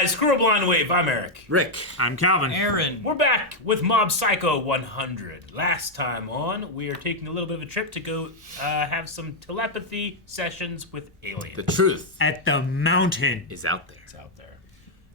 guys, Squirrel Blind Wave. I'm Eric. Rick. I'm Calvin. Aaron. We're back with Mob Psycho 100. Last time on, we are taking a little bit of a trip to go have some telepathy sessions with aliens. The truth At the mountain. is out there. It's out there.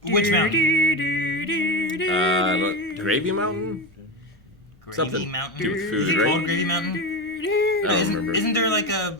Which mountain? Gravy Mountain? Gravy Something Mountain? to do with Is food, it right? called Gravy Mountain? I don't remember. Isn't there like the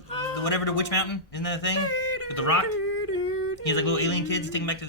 witch mountain? Isn't that a thing? With the rock? He has like little alien kids. He's taking them back to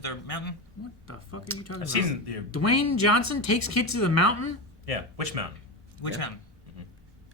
their mountain. What the fuck are you talking I've about? seen Dwayne Johnson takes kids to the mountain? yeah, Witch Mountain. Which Yeah. mountain?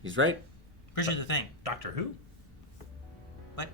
He's right. Pretty sure the thing. Doctor Who? What?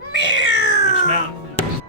Witch Mountain?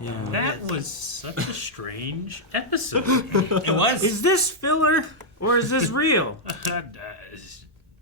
Yeah. That was such a strange episode. It was. Is this filler or is this real?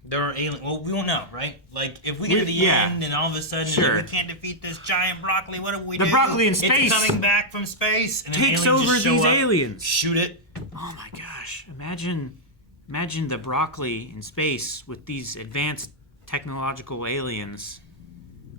There are alien. Well, we won't know, right? Like, if we get to the end and all of a sudden Sure. we can't defeat this giant broccoli, what do we The do? broccoli in space It's coming back from space and takes an alien over just show these up, aliens. Shoot it. Oh my gosh. Imagine the broccoli in space with these advanced technological aliens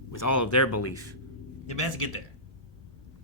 with all of their belief. Yeah, but it has to get there.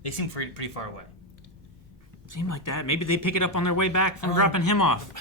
They seem pretty far away. Seem like that. Maybe they pick it up on their way back from dropping him off.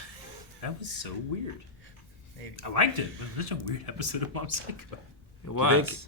That was so weird. Maybe. I liked it, but it was such a weird episode of Mob Psycho. It was.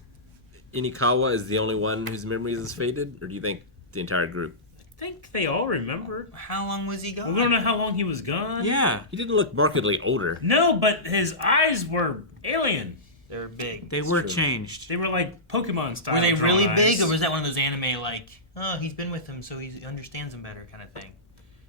Inukawa is the only one whose memories is faded, or do you think the entire group? I think they all remember. How long was he gone? We don't know how long he was gone. Yeah. He didn't look markedly older. No, but his eyes were alien. They're big. They were true. changed. They were like Pokemon style. Were they really drawn big, eyes. or was that one of those anime like, oh, he's been with him, so he understands him better kind of thing?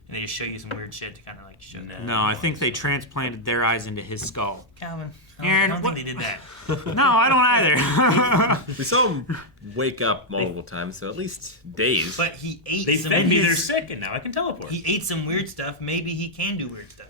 And they just show you some weird shit to kind of like show that. No, I think they transplanted their eyes into his skull. Calvin, Aaron, I don't what- think they did that. No, I don't either. We saw him wake up multiple times, so at least days. But he ate They some. fed me. his- They're sick, and now I can teleport. He ate some weird stuff. Maybe he can do weird stuff.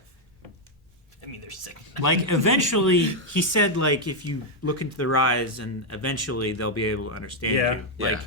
I mean, they're sick. Like, eventually, he said, like, if you look into their eyes, and eventually they'll be able to understand you. Yeah. Like,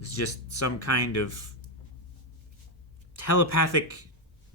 it's just some kind of telepathic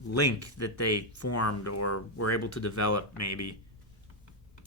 link that they formed or were able to develop, maybe.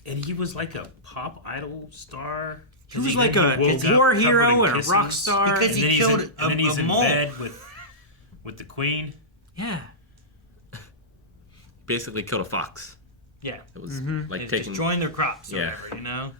And he was like a pop idol star. He was like a woke up war covered hero in and a kisses. rock star. Because And he then he's killed in, and then he's a in mole. bed with the queen. Yeah. Basically killed a fox. Yeah. It was like He's taking... destroying their crops or Yeah. whatever, you know?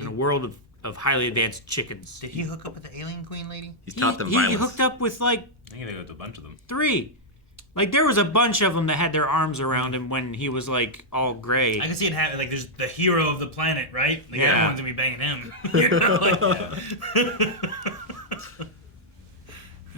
In a world of highly advanced chickens. Did he hook up with the alien queen lady? He's taught them He violence. hooked up with, like, I think they got a bunch of them. 3. Like, there was a bunch of them that had their arms around him when he was, like, all gray. I can see it happen. Like, there's the hero of the planet, right? Like, Yeah. everyone's gonna be banging him. You know, like,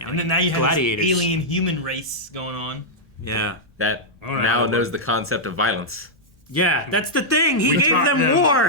and then now you have Gladiators. this alien-human race going on. Yeah. That All right. now knows the concept of violence. Yeah, that's the thing. He We gave taught them them. war.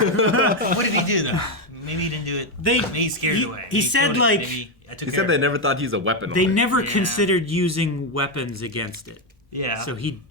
What did he do, though? Maybe he didn't do it. Maybe he scared it away. He said, killed it. like, Maybe I took He care said they of it. never thought he was a weapon. they on it. never Yeah. considered using weapons against it. Yeah. So he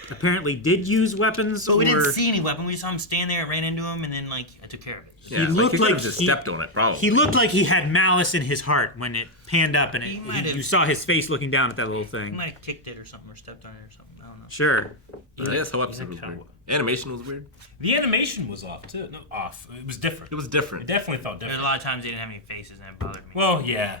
apparently did use weapons. But we or didn't see any weapon. We just saw him stand there, ran into him, and then, like, I took care of it. Yeah, He like, looked he could like have just he- stepped on it, probably. he looked like he had malice in his heart when it panned up and He might have- you saw his face looking down at that little He thing. might have kicked it or something, or stepped on it or something. I don't know. Sure. This whole episode was Inukawa. weird. Animation was weird. The animation was off too. No, off. It was different. It was It different. definitely felt There's different. a lot of times they didn't have any faces, and it bothered me. Well, yeah.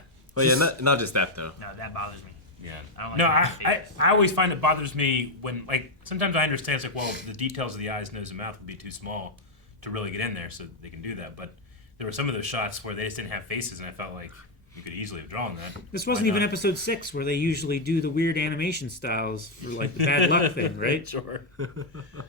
Well, yeah, not just that, though. No, that bothers me. Yeah. I don't like No, having I faces. always find it bothers me when, like, sometimes I understand it's like, well, the details of the eyes, nose, and mouth would be too small to really get in there, so they can do that. But there were some of those shots where they just didn't have faces, and I felt like you could easily have drawn that. This wasn't Why even not? episode 6 where they usually do the weird animation styles for like the bad luck thing, right? Sure.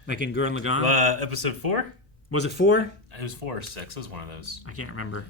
Like in Gurren Lagann. Episode 4? Was it 4? It was 4 or 6. It was one of those. I can't remember.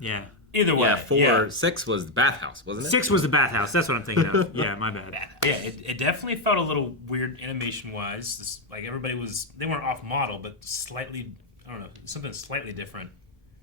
Yeah. Either way. Yeah, 6 was the bathhouse, wasn't it? 6 was the bathhouse. That's what I'm thinking of. Yeah, my bad. Yeah, it definitely felt a little weird animation-wise. Like, everybody was... They weren't off-model, but slightly... I don't know, something slightly different.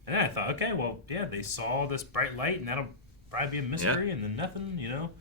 And then I thought, okay, well, yeah, they saw this bright light, and that'll probably be a mystery, and then nothing, you know?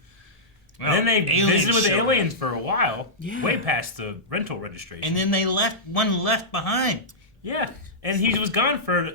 Well, And then they aliens visited with the showed aliens for a while, Yeah. way past the rental registration. And then they left one left behind. Yeah, and he was gone for...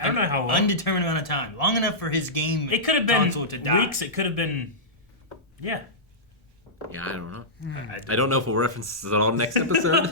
I don't know how long. Undetermined amount of time. Long enough for his game It could have been console to die. weeks. It could have been... Yeah. Yeah, I don't know. I don't know if we'll reference this at all next episode.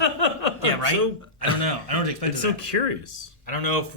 Yeah, right? So, I don't know. I don't expect it's that. so curious. I don't know if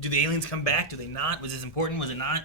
do the aliens come back? Do they not? Was this important? Was it not?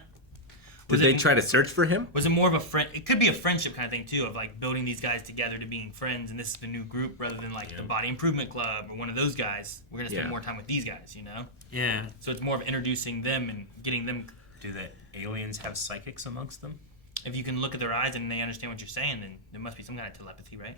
Did they try to search for him? Was it more of a friend? It could be a friendship kind of thing too, of like building these guys together to being friends, and this is the new group rather than like the Body Improvement Club or one of those guys. We're gonna spend more time with these guys, you know? Yeah. So it's more of introducing them and getting them. Do the aliens have psychics amongst them? If you can look at their eyes and they understand what you're saying, then there must be some kind of telepathy, right?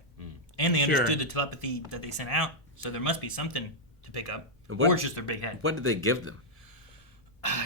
And they understood the telepathy that they sent out, so there must be something to pick up, or it's just their big head. What did they give them?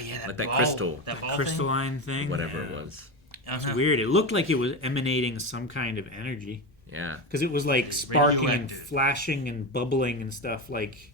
Yeah, Like that crystal. that ball Crystalline thing. Whatever it was. It's weird. It looked like it was emanating some kind of energy. Yeah. Because it was like sparking and radioactive. flashing and bubbling and stuff like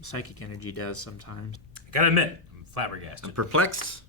psychic energy does sometimes. I gotta admit, I'm flabbergasted. I'm perplexed,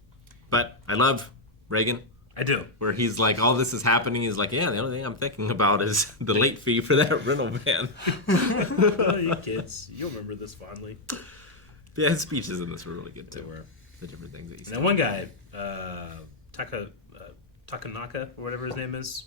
but I love Reagan. I do. Where he's like, all this is happening. He's like, yeah, the only thing I'm thinking about is the late fee for that rental van. Oh, you kids, you'll remember this fondly. Yeah, his speeches in this were really good too. They were. The different things that he And said. then one guy, Takenaka, or whatever his name is,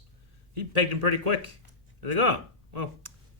he pegged him pretty quick. They're like, oh, well,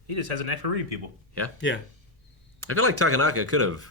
he just has a knack for reading people. Yeah. Yeah. I feel like Takenaka could have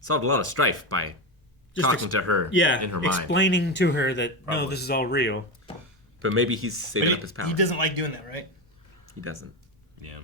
solved a lot of strife by Just talking to her Yeah. in her mind. Explaining to her that, no, Probably. this is all real. But maybe he's saving up his power. He doesn't like doing that, right? He doesn't. Yeah.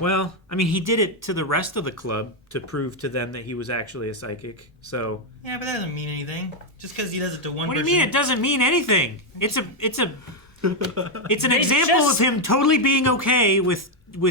Well, I mean, he did it to the rest of the club to prove to them that he was actually a psychic. So, Yeah, but that doesn't mean anything. Just because he does it to one what do person. you mean? It doesn't mean anything. It's an They example just- of him totally being okay with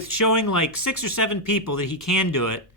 showing like 6 or 7 people that he can do it,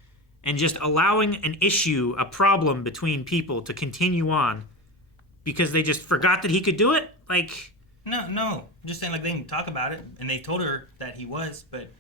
and just allowing an issue, a problem between people to continue on because they just forgot that he could do it. Like, No. I'm just saying, like, they didn't talk about it, and they told her that he was, but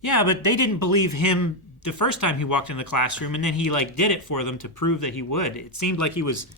yeah, but they didn't believe him the first time he walked in the classroom, and then he like did it for them to prove that he would. It seemed like he was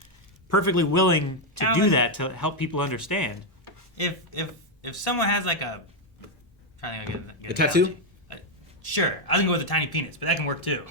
perfectly willing to do Alan- that to help people understand. if someone has like a trying to get A tattoo? analogy. Sure, I was gonna go with a tiny penis, but that can work too.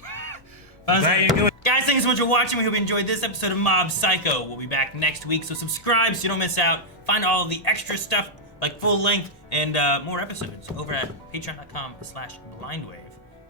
But I was Glad like, you do it. guys, thank you so much for watching. We hope you enjoyed this episode of Mob Psycho. We'll be back next week, so subscribe so you don't miss out. Find all the extra stuff, like full length and more episodes over at patreon.com/blindwave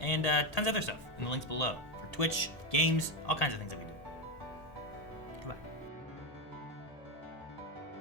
and tons of other stuff in the links below for Twitch, games, all kinds of things that we do.